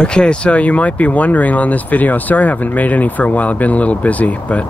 Okay, so you might be wondering on this video, sorry I haven't made any for a while, I've been a little busy, but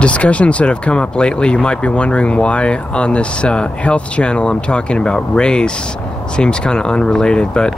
discussions that have come up lately, you might be wondering why on this health channel I'm talking about race. Seems kind of unrelated, but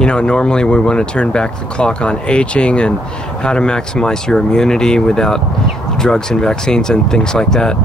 you know, normally we want to turn back the clock on aging and how to maximize your immunity without drugs and vaccines and things like that.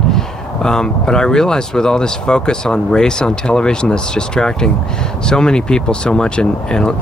But I realized with all this focus on race on television that's distracting so many people so much, and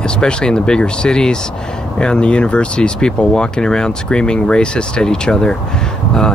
especially in the bigger cities and the universities, people walking around screaming racist at each other.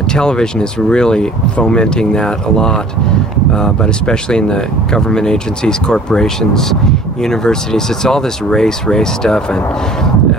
Television is really fomenting that a lot, but especially in the government agencies, corporations, universities. It's all this race stuff, and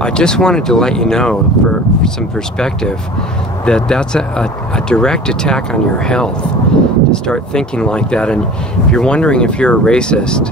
I just wanted to let you know, for some perspective, that that's a direct attack on your health to start thinking like that. And if you're wondering if you're a racist,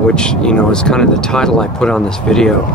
which, you know, is kind of the title I put on this video,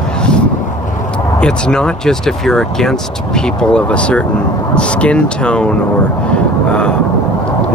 it's not just if you're against people of a certain skin tone or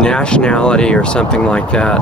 nationality or something like that.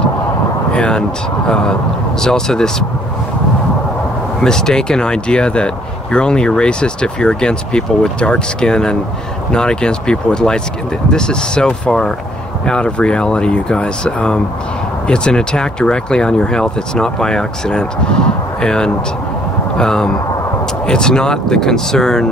And there's also this mistaken idea that you're only a racist if you're against people with dark skin and not against people with light skin. This is so far out of reality, you guys. It's an attack directly on your health. It's not by accident, and it's not the concern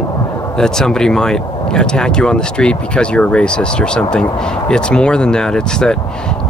that somebody might attack you on the street because you're a racist or something. It's more than that. It's that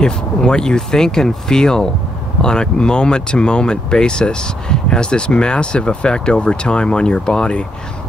if what you think and feel on a moment-to-moment basis has this massive effect over time on your body,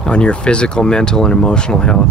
on your physical, mental, and emotional health.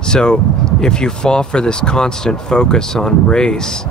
So if you fall for this constant focus on race,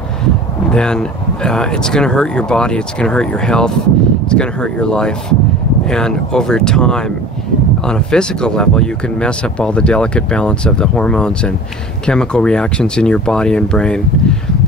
then it's going to hurt your body, it's going to hurt your health, it's going to hurt your life, and over time, on a physical level, you can mess up all the delicate balance of the hormones and chemical reactions in your body and brain.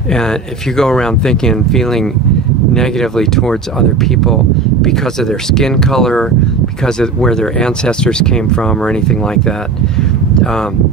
And if you go around thinking and feeling negatively towards other people because of their skin color, because of where their ancestors came from or anything like that,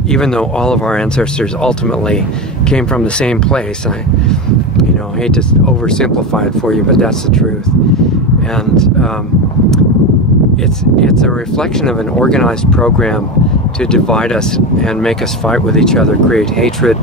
even though all of our ancestors ultimately came from the same place, I hate to oversimplify it for you, but that's the truth. And it's a reflection of an organized program to divide us and make us fight with each other, create hatred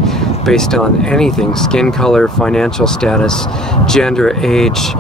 based on anything: skin color, financial status, gender, age,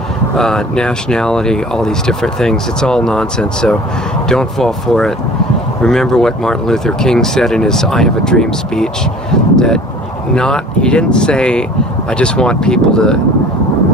nationality, all these different things. It's all nonsense, so don't fall for it. Remember what Martin Luther King said in his I Have a Dream speech, that he didn't say, I just want people to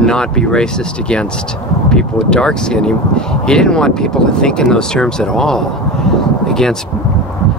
not be racist against people with dark skin. He didn't want people to think in those terms at all against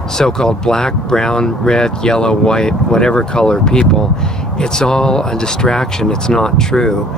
so-called black, brown, red, yellow, white, whatever color people. It's all a distraction. It's not true.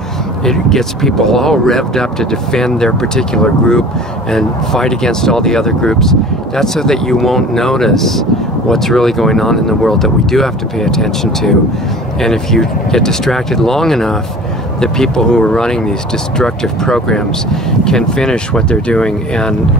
It gets people all revved up to defend their particular group and fight against all the other groups. That's so that you won't notice what's really going on in the world that we do have to pay attention to. And if you get distracted long enough, the people who are running these destructive programs can finish what they're doing and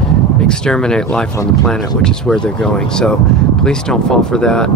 exterminate life on the planet, which is where they're going. So please don't fall for that.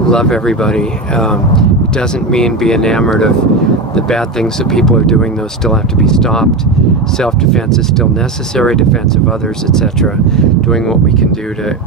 Love everybody. It doesn't mean be enamored of the bad things that people are doing. Those still have to be stopped. Self-defense is still necessary, defense of others, etc. Doing what we can do to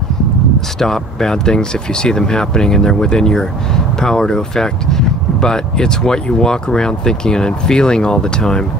stop bad things if you see them happening and they're within your power to affect. But it's what you walk around thinking and feeling all the time.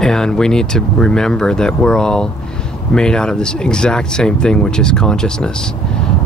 And we need to remember that we're all made out of this exact same thing, which is consciousness.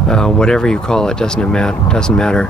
Whatever you call it doesn't matter.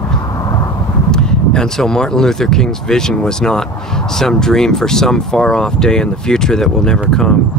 And so Martin Luther King's vision was not some dream for some far-off day in the future that will never come.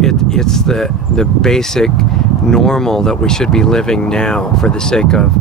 It's the basic normal that we should be living now for the sake of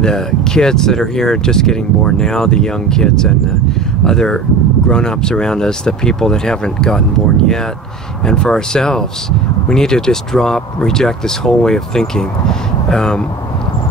the kids that are here just getting born now, the young kids, and the other grown-ups around us, the people that haven't gotten born yet, and for ourselves. We need to just reject this whole way of thinking.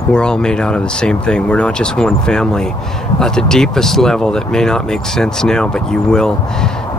We're all made out of the same thing. We're not just one family. At the deepest level, that may not make sense now, but you will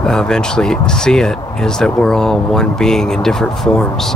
eventually see it, is that we're all one being in different forms.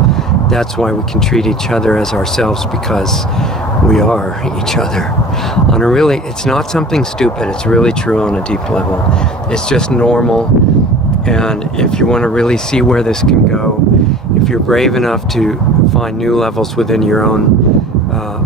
That's why we can treat each other as ourselves, because we are each other. It's not something stupid, it's really true on a deep level. It's just normal And if you want to really see where this can go, if you're brave enough to find new levels within your own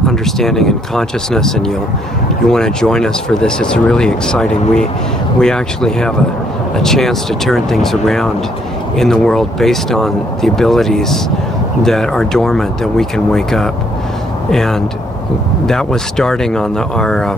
understanding and consciousness, and you want to join us for this, it's really exciting. We actually have a chance to turn things around in the world based on the abilities that are dormant, that we can wake up. And that was starting on our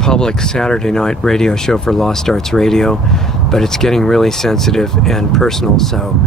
public Saturday night radio show for Lost Arts Radio, but it's getting really sensitive and personal, so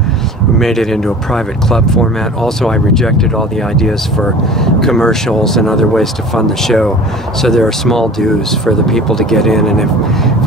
we made it into a private club format. Also, I rejected all the ideas for commercials and other ways to fund the show, so there are small dues for the people to get in, and if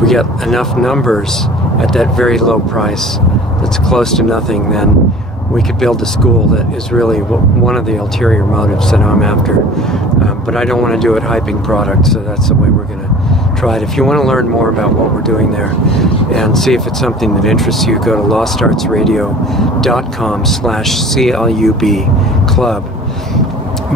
we get enough numbers at that very low price that's close to nothing, then we could build a school. That is really one of the ulterior motives that I'm after. But I don't want to do it hyping product, so that's the way we're going to try it. If you want to learn more about what we're doing there and see if it's something that interests you, go to lostartsradio.com/CLUB club.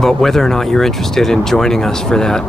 But whether or not you're interested in joining us for that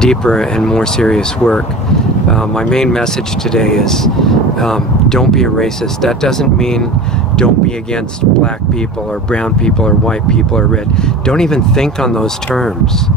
deeper and more serious work, my main message today is don't be a racist. That doesn't mean don't be against black people or brown people or white people or red. Don't even think on those terms.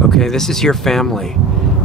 Okay, this is your family.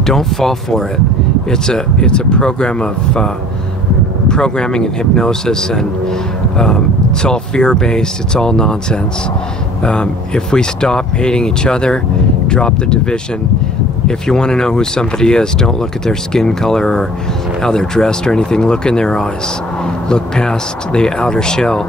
Don't fall for it. It's a program of programming and hypnosis, and it's all fear-based. It's all nonsense. If we stop hating each other, drop the division. If you want to know who somebody is, don't look at their skin color or how they're dressed or anything. Look in their eyes. Look past the outer shell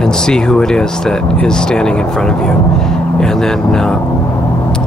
and see who it is that is standing in front of you. And then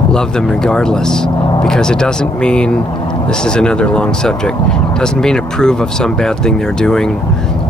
love them regardless. Because it doesn't mean, this is another long subject, it doesn't mean approve of some bad thing they're doing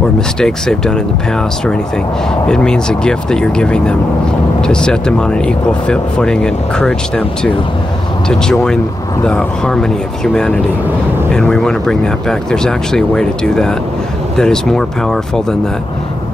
or mistakes they've done in the past or anything. It means a gift that you're giving them to set them on an equal footing and encourage them to join the harmony of humanity. And we want to bring that back. There's actually a way to do that that is more powerful than the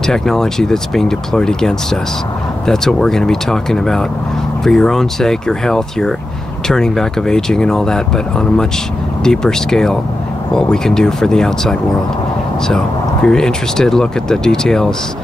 technology that's being deployed against us. That's what we're going to be talking about for your own sake, your health, your turning back of aging and all that, but on a much deeper scale, what we can do for the outside world. So if you're interested, look at the details.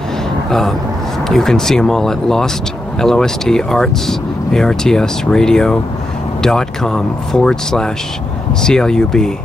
You can see them all at lostartsradio.com/CLUB.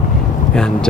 And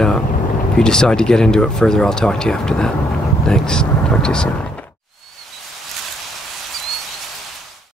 if you decide to get into it further, I'll talk to you after that. Thanks. Talk to you soon.